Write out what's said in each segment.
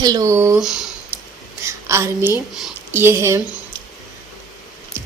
Hello army, ये है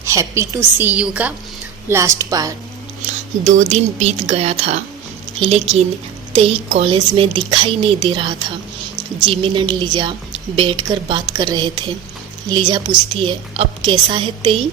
happy to C you का लास्ट पार्ट। 2 दिन बीत गया था लेकिन तेई कॉलेज में दिखाई नहीं दे रहा था। जिमिन एंड लीजा बैठकर बात कर रहे थे। लीजा पूछती है, अब कैसा है तेई?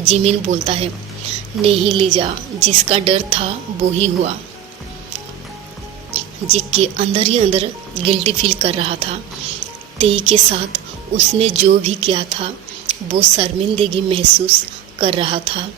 जिमिन बोलता है, नहीं लीजा, जिसका डर था वो ही हुआ। जिक्के अंदर ही अंदर गिल्टी फील कर रहा था। तेई के साथ उसने जो भी किया था वो शर्मिंदगी महसूस कर रहा था।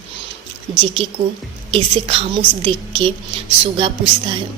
जेके को ऐसे खामोश देख के सुगा पूछता है,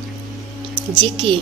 जेके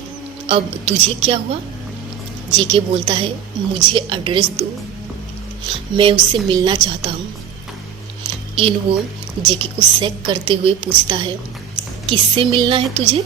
अब तुझे क्या हुआ? जेके बोलता है, मुझे एड्रेस दो, मैं उससे मिलना चाहता हूँ। इन वो जेके को शेक करते हुए पूछता है, किससे मिलना है तुझे?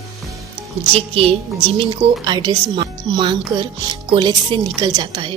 जेके जिमिन को एड्रेस मांगकर कॉलेज से निकल जाता है।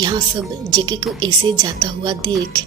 यहाँ सब जेके को ऐसे जाता हुआ देख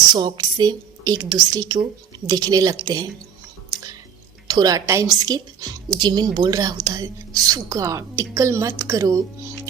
शॉक से एक दूसरे को देखने लगते हैं। थोड़ा टाइम स्किप, जिमिन बोल रहा होता है, सुगा टिकल मत करो,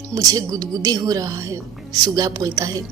मुझे गुदगुदी हो रहा है। सुगा बोलता है,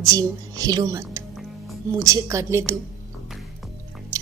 जिम हिलो मत, मुझे करने दो।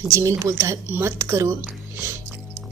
जिमिन बोलता है, मत करो।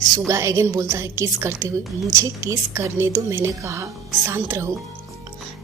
सुगा अगेन बोलता है किस करते हुए, मुझे किस करने दो, मैंने कहा, शांत रहो।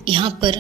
यहाँ पर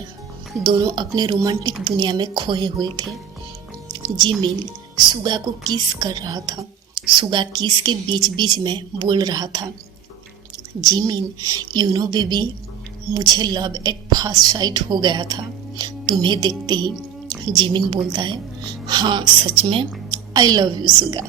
दोनों अपने रोमांटिक दुनिया में खोए हुए थे। जिमिन सुगा को किस कर रहा था। सुगा किस के बीच बीच में बोल रहा था, जिमिन यू नो बेबी, मुझे लव एट फर्स्ट साइट हो गया था तुम्हें देखते ही। जिमिन बोलता है, हाँ सच में, आई love you Suga.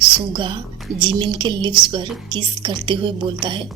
Suga Jimin के लिप्स पर किस करते हुए बोलता है,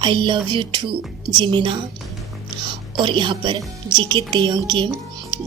आई लव यू टू जिमिना। और यहाँ पर जेके तेयंग के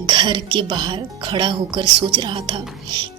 घर के बाहर खड़ा होकर सोच रहा था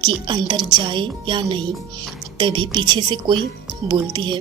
कि अंदर जाए या नहीं। तभी पीछे से कोई बोलती है,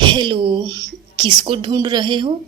हेलो, किसको ढूंढ रहे हो?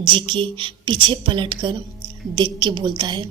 जेके पीछे पलटकर देख के बोलता है,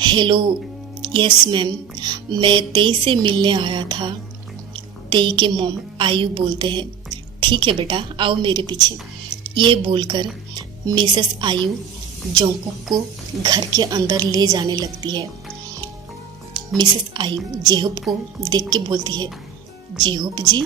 हेलो, यस मैम, मैं तेई से मिलने आया था। तेई के मॉम आयु बोलते हैं, ठीक है बेटा, आओ मेरे पीछे। ये बोलकर मिसेस आयु जोंकुक को घर के अंदर ले जाने लगती है। मिसेस आयु जेहोब को देख के बोलती है, जेहोब जी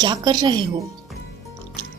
क्या कर रहे हो?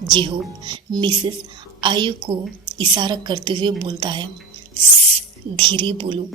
जेहोब मिसेस आयु को इशारा करते हुए बोलता है, धीरे बोलो।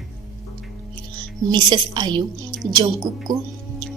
मिसेस आयु जोंकुक को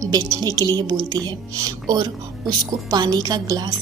बैठने के लिए बोलती है और उसको पानी का ग्लास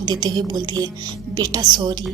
देते हुए बोलती है, बेटा सॉरी,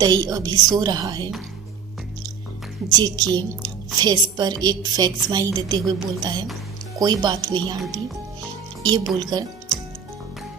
तेई अभी सो रहा है। जेके फेस पर एक फेक स्माइल देते हुए बोलता है, कोई बात नहीं आंटी। ये बोलकर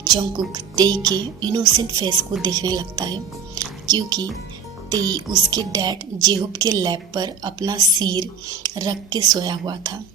जोंकुक तेई के इनोसेंट फेस को देखने लगता है, क्योंकि तेई उसके डैड जेहोब के लैप पर अपना सिर रख के सोया हुआ था।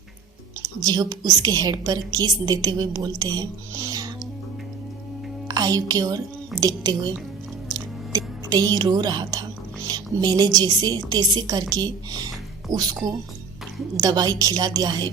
जेहोब उसके हेड पर किस देते हुए बोलते हैं, आयु की ओर देखते हुए, तेई रो रहा था, मैंने जैसे तैसे करके उसको दवाई खिला दिया है,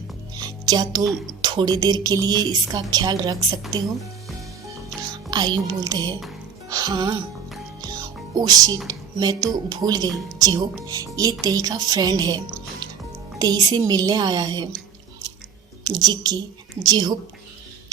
क्या तुम थोड़ी देर के लिए इसका ख्याल रख सकते हो? आयु बोलते हैं, हाँ। ओ शिट, मैं तो भूल गई जेहोब, ये तेई का फ्रेंड है, तेई से मिलने आया है। जेके जेहोब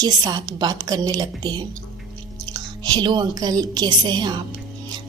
के साथ बात करने लगते हैं। हेलो अंकल, कैसे हैं आप?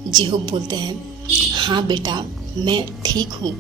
जेहोब बोलते हैं, हाँ बेटा, मैं ठीक हूँ,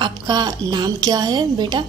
आपका नाम क्या है बेटा?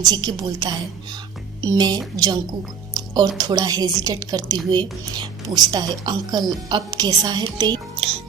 जेके बोलता है, मैं जोंकुक, और थोड़ा हेजिटेट करते हुए पूछता है, अंकल अब कैसा है तेई?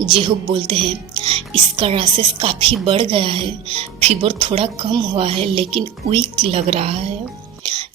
जेहोब बोलते हैं, इसका रैशेस काफ़ी बढ़ गया है, फीवर थोड़ा कम हुआ है लेकिन वीक लग रहा है।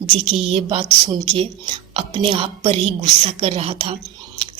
जेके ये बात सुन के अपने आप पर ही गुस्सा कर रहा था,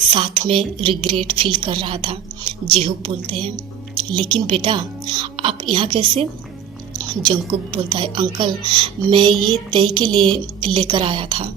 साथ में रिग्रेट फील कर रहा था। जेहोब बोलते हैं, लेकिन बेटा आप यहाँ कैसे? जोंकुक बोलता है, अंकल मैं ये तेई के लिए लेकर आया था।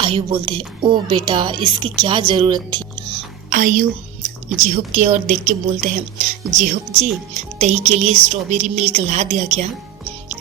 आयु बोलते हैं, ओ बेटा, इसकी क्या ज़रूरत थी? आयु जेहोब की ओर देख के बोलते हैं, जेहोब जी, तेई के लिए स्ट्रॉबेरी मिल्क ला दिया क्या?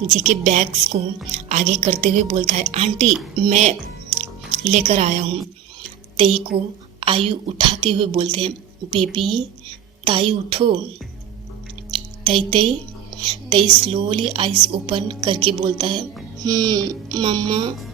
जेके बैग्स को आगे करते हुए बोलता है, आंटी मैं लेकर आया हूँ। तेई को आयु उठाते हुए बोलते हैं, बेबी ताई उठो। तई तई तई स्लोली आइज ओपन करके बोलता है, मम्मा।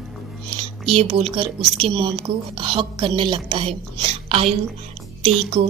ये बोलकर उसके मॉम को हक करने लगता है। आयु तेई को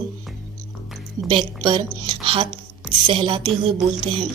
बैक पर हाथ सहलाते हुए बोलते हैं,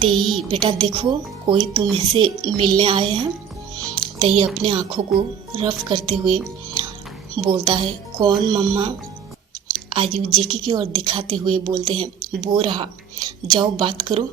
तेई बेटा देखो कोई तुमसे मिलने आए हैं। तेई अपने आँखों को रफ करते हुए बोलता है, कौन मम्मा। आयु जेके की ओर दिखाते हुए बोलते हैं, वो रहा, जाओ बात करो,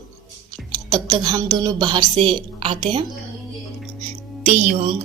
तब तक हम दोनों बाहर से आते हैं। तेयोंग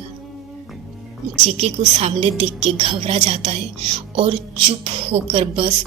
जेके को सामने देख के घबरा जाता है और चुप होकर बस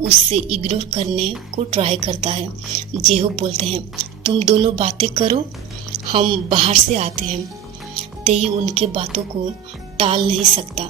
उससे इग्नोर करने को ट्राई करता है। जेहो बोलते हैं, तुम दोनों बातें करो, हम बाहर से आते हैं। तेई उनके बातों को टाल नहीं सकता,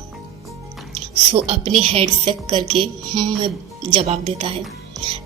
सो अपनी हेड सेक करके में जवाब देता है।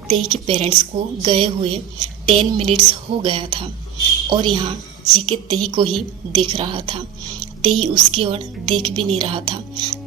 तेई के पेरेंट्स को गए हुए 10 मिनट्स हो गया था और यहाँ जेके तेई को ही देख रहा था। तेई उसकी ओर देख भी नहीं रहा था।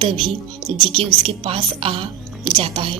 तभी जेके उसके पास आ जाता है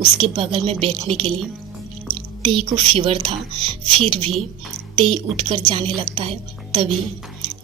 उसके बगल में बैठने के लिए। तेई को फीवर था, फिर भी तेई उठकर जाने लगता है। तभी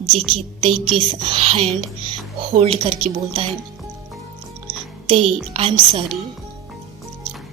जेके तेई के हैंड होल्ड करके बोलता है, तेई आई एम सॉरी।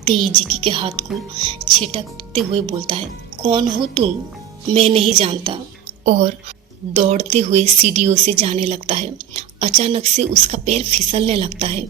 तेई जेके के हाथ को छिटकते हुए बोलता है, कौन हो तुम, मैं नहीं जानता, और दौड़ते हुए सीढ़ियों से जाने लगता है। अचानक से उसका पैर फिसलने लगता है।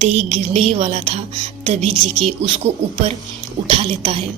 तेई गिरने ही वाला था, तभी जेके उसको ऊपर उठा लेता है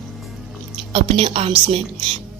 अपने आर्म्स में।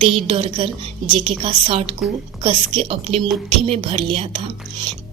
तेई डरकर जेके का शर्ट को कस के अपनी मुट्ठी में भर लिया था।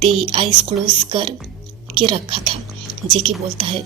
तेई आइज क्लोज कर के रखा था। जेके बोलता है,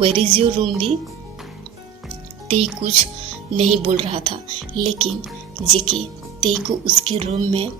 वेयर इज योर रूम भी। तेई कुछ नहीं बोल रहा था, लेकिन जेके तेई को उसके रूम में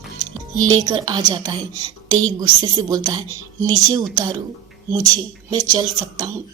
लेकर आ जाता है। तेई गुस्से से बोलता है, नीचे उतारो मुझे, मैं चल सकता हूँ।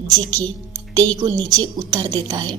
जेके तेई को नीचे उतार देता है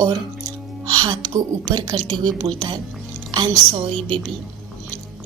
और हाथ को ऊपर करते हुए बोलता है, आई एम सॉरी बेबी।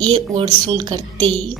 ये वर्ड सुनकर तेई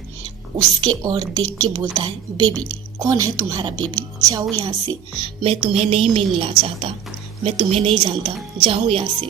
उसके ओर देख के बोलता है, बेबी कौन है तुम्हारा बेबी, जाओ यहाँ से, मैं तुम्हें नहीं मिलना चाहता, मैं तुम्हें नहीं जानता, जाओ यहाँ से।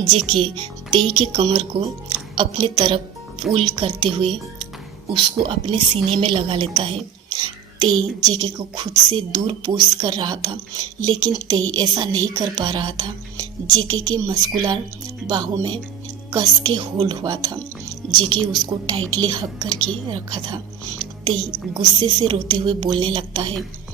जेके तेई के कमर को अपने तरफ पुल करते हुए उसको अपने सीने में लगा लेता है। तेई जेके को खुद से दूर पुश कर रहा था, लेकिन तेई ऐसा नहीं कर पा रहा था। जेके के मस्कुलर बाहों में कस के होल्ड हुआ था। जेके उसको टाइटली हक करके रखा था। तेई गुस्से से रोते हुए बोलने लगता है।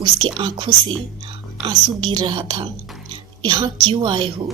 उसके आंखों से आंसू गिर रहा था। यहाँ क्यों आए हो,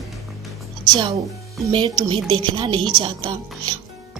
जाओ, मैं तुम्हें देखना नहीं चाहता,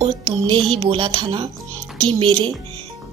और तुमने ही बोला था ना कि मेरे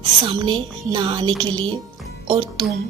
सामने ना आने के लिए, और तुम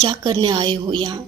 क्या करने आए हो यहाँ,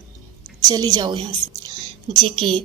चली जाओ यहाँ से। जेके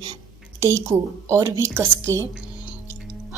तेई को और भी कस के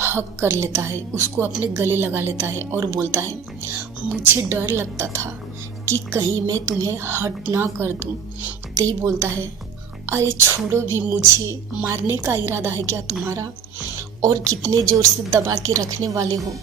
हक कर लेता है, उसको अपने गले लगा लेता है और बोलता है, मुझे डर लगता था कि कहीं मैं तुम्हें हर्ट ना कर दूँ। तेई बोलता है, अरे छोड़ो भी, मुझे मारने का इरादा है क्या तुम्हारा, और कितने ज़ोर से दबा के रखने वाले हो।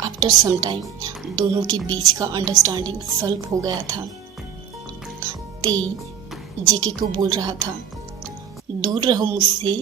आफ्टर सम टाइम दोनों के बीच का अंडरस्टैंडिंग सॉल्व हो गया था। तेई जेके को बोल रहा था, दूर रहो मुझसे।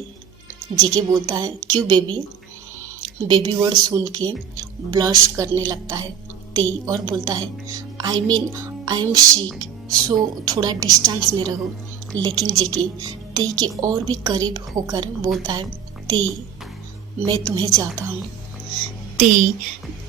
जेके बोलता है, क्यों बेबी। बेबी वर्ड सुन के ब्लश करने लगता है तेई और बोलता है, आई एम सिक, सो थोड़ा डिस्टेंस में रहो। लेकिन जेके तेई के और भी करीब होकर बोलता है, तेई मैं तुम्हें चाहता हूँ। तेई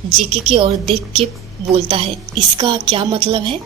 जेके की ओर देख के बोलता है, इसका क्या मतलब है।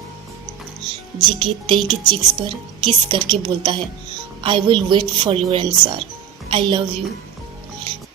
जेके तेई के चिक्स पर किस करके बोलता है, I will wait for your answer, I love you.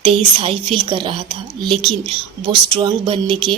तेई शाई फील कर रहा था, लेकिन वो स्ट्रांग बनने के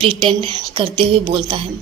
प्रिटेंड करते हुए बोलता है,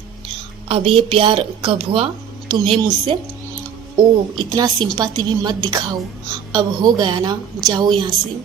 अब ये प्यार कब हुआ तुम्हें मुझसे। ओ इतना सिंपैथी भी मत दिखाओ, अब हो गया ना, जाओ यहाँ से।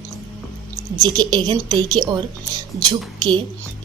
जेके एगन तेई के ओर झुक के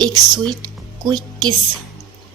एक स्वीट क्विक किस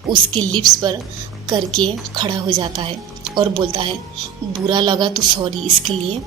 उसके लिप्स पर करके खड़ा हो जाता है और बोलता है, बुरा लगा तो सॉरी इसके लिए,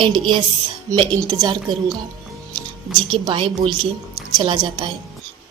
एंड यस मैं इंतज़ार करूँगा। जेके बाय बोल के चला जाता है।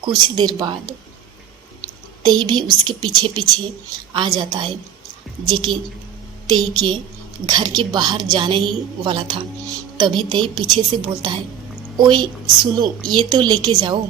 कुछ देर बाद तेई भी उसके पीछे पीछे आ जाता है। जेके तेई के घर के बाहर जाने ही वाला था। तभी तेई पीछे से बोलता है, ओए सुनो, ये तो लेके जाओ।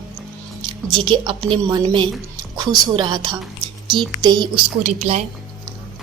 जेके अपने मन में खुश हो रहा था कि तेई उसको रिप्लाई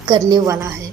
करने वाला है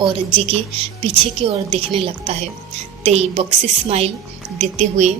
और जेके पीछे की ओर देखने लगता है। तेई बक्सी स्माइल देते हुए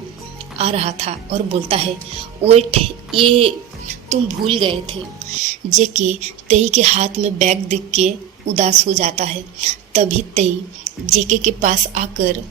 आ रहा था और बोलता है, वेट, ये तुम भूल गए थे। जेके तेई के हाथ में बैग देख के उदास हो जाता है। तभी तेई जेके के पास आकर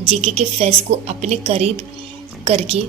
जेके के फेस को अपने करीब करके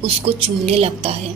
उसको चूमने लगता है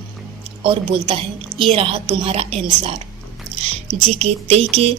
और बोलता है, ये रहा तुम्हारा आंसर। जेके तेई के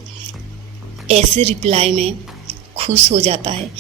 ऐसे रिप्लाई में खुश हो जाता है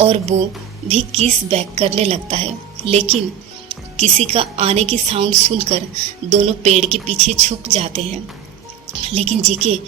और वो भी किस बैक करने लगता है। लेकिन किसी का आने की साउंड सुनकर दोनों पेड़ के पीछे छुप जाते हैं। लेकिन जेके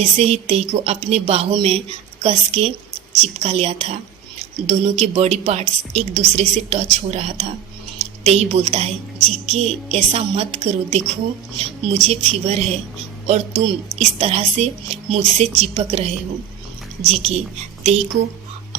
ऐसे ही तेई को अपने बाहों में कस के चिपका लिया था। दोनों के बॉडी पार्ट्स एक दूसरे से टच हो रहा था। तेई बोलता है, जेके ऐसा मत करो, देखो मुझे फीवर है और तुम इस तरह से मुझसे चिपक रहे हो। जेके तेई को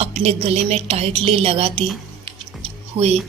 अपने गले में टाइटली लगाते हुए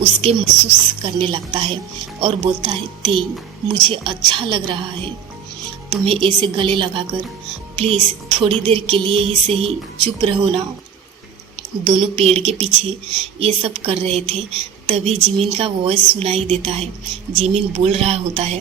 उसके महसूस करने लगता है और बोलता है, तेई मुझे अच्छा लग रहा है तुम्हें ऐसे गले लगाकर, प्लीज़ थोड़ी देर के लिए ही सही चुप रहो ना। दोनों पेड़ के पीछे ये सब कर रहे थे। तभी जिमिन का वॉइस सुनाई देता है। जिमिन बोल रहा होता है,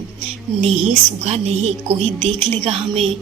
नहीं सुगा नहीं, कोई देख लेगा हमें,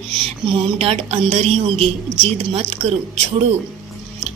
मॉम डैड अंदर ही होंगे, जिद मत करो, छोड़ो।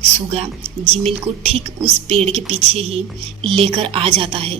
सुगा जिमिन को ठीक उस पेड़ के पीछे ही लेकर आ जाता है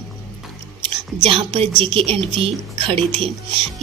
जहाँ पर जेके एंड वी खड़े थे।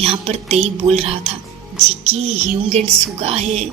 यहाँ पर तेई बोल रहा था, जेके ह्यूंग एंड सुगा है,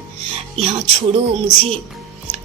यहाँ छोड़ो मुझे।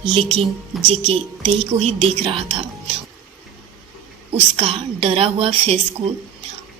लेकिन जेके तेई को ही देख रहा था, उसका डरा हुआ फेस को,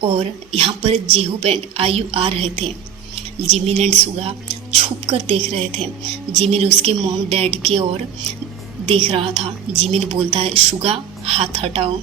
और यहाँ पर जेहूब एंड आयु आ रहे थे। जिमिन एंड सुगा छुप कर देख रहे थे। जिमिन उसके मॉम डैड के ओर देख रहा था। जिमिन बोलता है, सुगा हाथ हटाओ।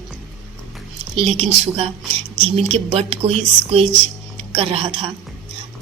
लेकिन सुगा जिमिन के बट को ही स्क्वेच कर रहा था।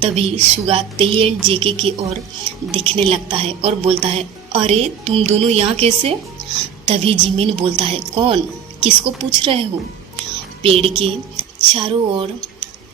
तभी सुगा तेई एंड जेके की ओर दिखने लगता है और बोलता है, अरे तुम दोनों यहाँ कैसे? तभी जिमिन बोलता है, कौन, किसको पूछ रहे हो? पेड़ के चारों ओर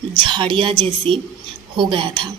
झाड़ियाँ जैसी हो गया था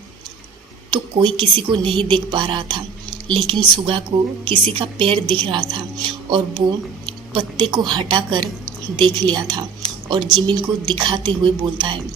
तो कोई किसी को नहीं देख पा रहा था। लेकिन सुगा को किसी का पैर दिख रहा था और वो पत्ते को हटाकर देख लिया था और जिमिन को दिखाते हुए बोलता है।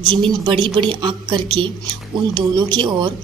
जिमिन बड़ी बड़ी आंख करके उन दोनों की ओर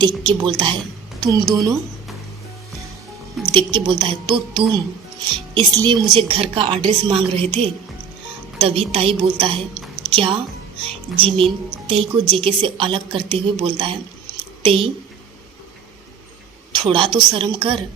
देख के बोलता है, तुम दोनों? देख के बोलता है, तो तुम इसलिए मुझे घर का एड्रेस मांग रहे थे? तभी ताई बोलता है, क्या? जिमिन तेई को जेके से अलग करते हुए बोलता है, तेई थोड़ा तो शर्म कर,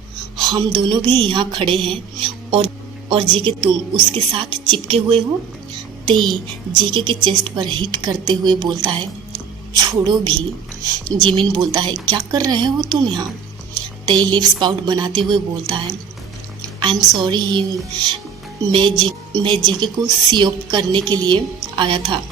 हम दोनों भी यहाँ खड़े हैं और जेके तुम उसके साथ चिपके हुए हो। तेई जेके के चेस्ट पर हिट करते हुए बोलता है, छोड़ो भी। जिमिन बोलता है, क्या कर रहे हो तुम यहाँ? तेई लिप्स पाउट बनाते हुए बोलता है, आई एम सॉरी, मैं जेके को सीओप करने के लिए आया था।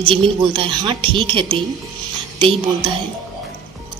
जिमिन बोलता है, हाँ ठीक है तेई। तेई बोलता है,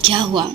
क्या हुआ?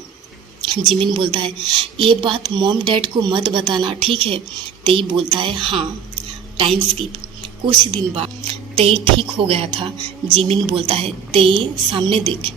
जिमिन बोलता है, ये बात मॉम डैड को मत बताना, ठीक है? तेई बोलता है, हाँ। Time skip. कुछ दिन बाद तेई ठीक हो गया था। जिमिन बोलता है, तेई सामने देख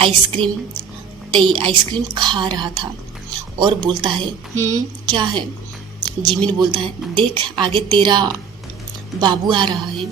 आइसक्रीम। तेई आइसक्रीम खा रहा था और बोलता है, क्या है? जिमिन बोलता है, देख आगे तेरा बाबू आ रहा है।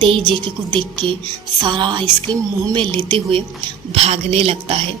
तेई जेके को देख के सारा आइसक्रीम मुंह में लेते हुए भागने लगता है।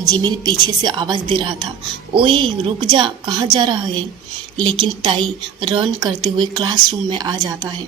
जिमिन पीछे से आवाज़ दे रहा था, ओए रुक जा, कहाँ जा रहा है? लेकिन ताई रन करते हुए क्लासरूम में आ जाता है।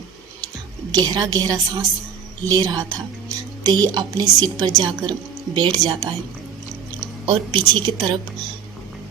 गहरा गहरा सांस ले रहा था। तेई अपने सीट पर जाकर बैठ जाता है और पीछे की तरफ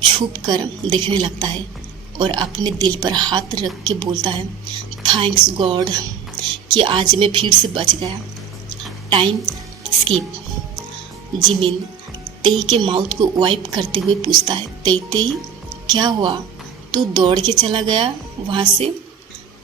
छुप कर देखने लगता है और अपने दिल पर हाथ रख के बोलता है, थैंक्स गॉड कि आज मैं फिर से बच गया। Time skip. जिमिन तेई के माउथ को वाइप करते हुए पूछता है, तेई क्या हुआ? तू दौड़ के चला गया वहाँ से?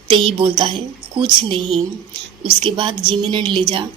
तेई बोलता है, कुछ नहीं। उसके बाद जिमिन एंड लीजा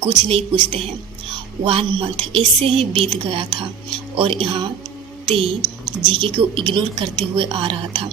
कुछ नहीं पूछते हैं। 1 मंथ ऐसे ही बीत गया था और यहाँ तेई जीके को इग्नोर करते हुए आ रहा था।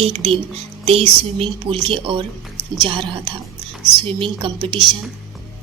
एक दिन तेई स्विमिंग पूल की ओर जा रहा था स्विमिंग कंपटीशन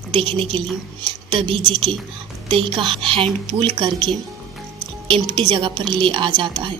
देखने के लिए। तभी जीके तेई का हैंड पुल करके एम्प्टी जगह पर ले आ जाता है।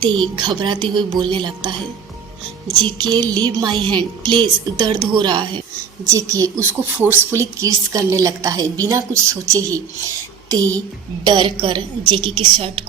तेई घबराते हुए बोलने लगता है, GK leave my hand please, दर्द हो रहा है। जीके उसको फोर्सफुली किस करने लगता है बिना कुछ सोचे ही। तेई डर कर जेके की शर्ट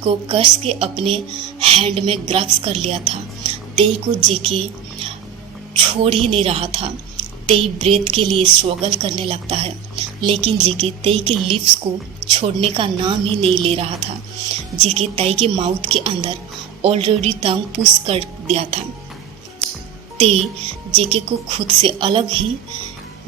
को कस के अपने हैंड में ग्रास्प कर लिया था। तेई को जेके छोड़ ही नहीं रहा था। तेई ब्रेथ के लिए स्ट्रगल करने लगता है, लेकिन जेके तेई के लिप्स को छोड़ने का नाम ही नहीं ले रहा था। जेके तेई के माउथ के अंदर ऑलरेडी टंग पुश कर दिया था। तेई जेके को खुद से अलग ही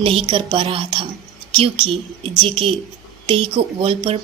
नहीं कर पा रहा था, क्योंकि जेके तेई को वॉल पर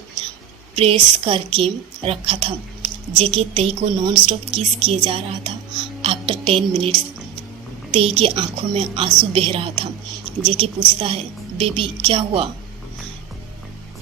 प्रेस करके रखा था। जेके तेई को नॉन स्टॉप किस किए जा रहा था। आफ्टर 10 मिनट्स तेई की आंखों में आंसू बह रहा था। जेके पूछता है, बेबी क्या हुआ?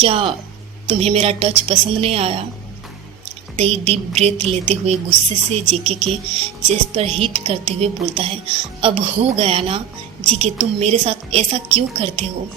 क्या तुम्हें मेरा टच पसंद नहीं आया? तेई डीप ब्रेथ लेते हुए गुस्से से जेके के चेस्ट पर हिट करते हुए बोलता है, अब हो गया ना जेके, तुम मेरे साथ ऐसा क्यों करते हो?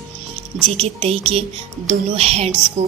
जेके तेई के दोनों हैंड्स को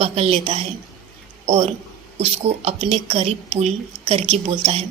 पकड़ लेता है और उसको अपने करीब पुल करके बोलता है,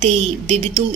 तेई बेबी तुम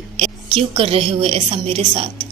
क्यों कर रहे हो ऐसा मेरे साथ?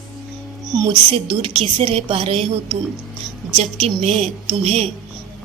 मुझसे दूर कैसे रह पा रहे हो तुम, जबकि मैं तुम्हें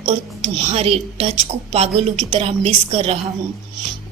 और तुम्हारे टच को पागलों की तरह मिस कर रहा हूँ।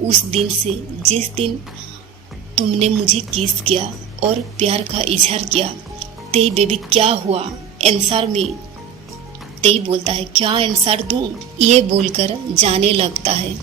उस दिन से जिस दिन तुमने मुझे किस किया और प्यार का इजहार किया। तेई बेबी क्या हुआ? आंसर में। तेई बोलता है, क्या आंसर दूँ? ये बोलकर जाने लगता है,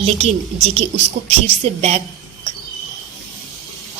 लेकिन जेके उसको फिर से बैक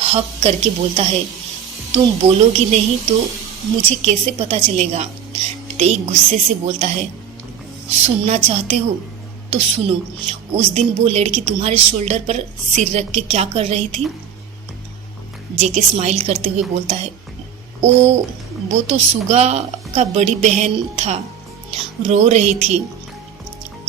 हक करके बोलता है, तुम बोलोगी नहीं तो मुझे कैसे पता चलेगा? तेई गुस्से से बोलता है, सुनना चाहते हो तो सुनो, उस दिन वो लड़की तुम्हारे शोल्डर पर सिर रख के क्या कर रही थी? जेके स्माइल करते हुए बोलता है, वो तो सुगा का बड़ी बहन था, रो रही थी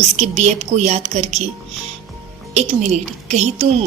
उसके बीएफ को याद करके। एक मिनट, कहीं तुम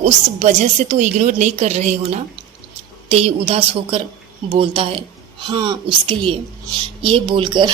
उस वजह से तो इग्नोर नहीं कर रहे हो ना? तेई उदास होकर बोलता है, हाँ उसके लिए। ये बोलकर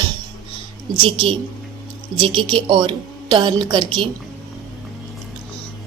जेके के और टर्न करके,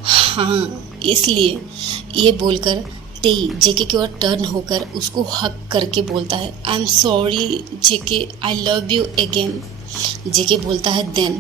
हाँ इसलिए। ये बोलकर तेई जेके की ओर टर्न होकर उसको हक करके बोलता है, I am sorry JK, I love you again. JK बोलता है, then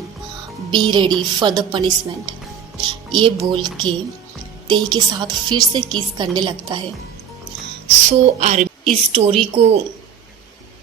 be ready for the punishment. ये बोल के तेई के साथ फिर से किस करने लगता है। सो इस स्टोरी को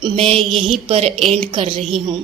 मैं यहीं पर एंड कर रही हूँ।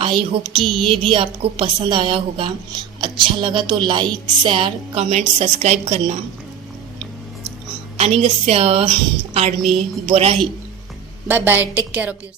आई होप कि ये भी आपको पसंद आया होगा। अच्छा लगा तो लाइक, शेयर, कमेंट, सब्सक्राइब करना। आणि आर्मी बोराही। Bye bye, take care of your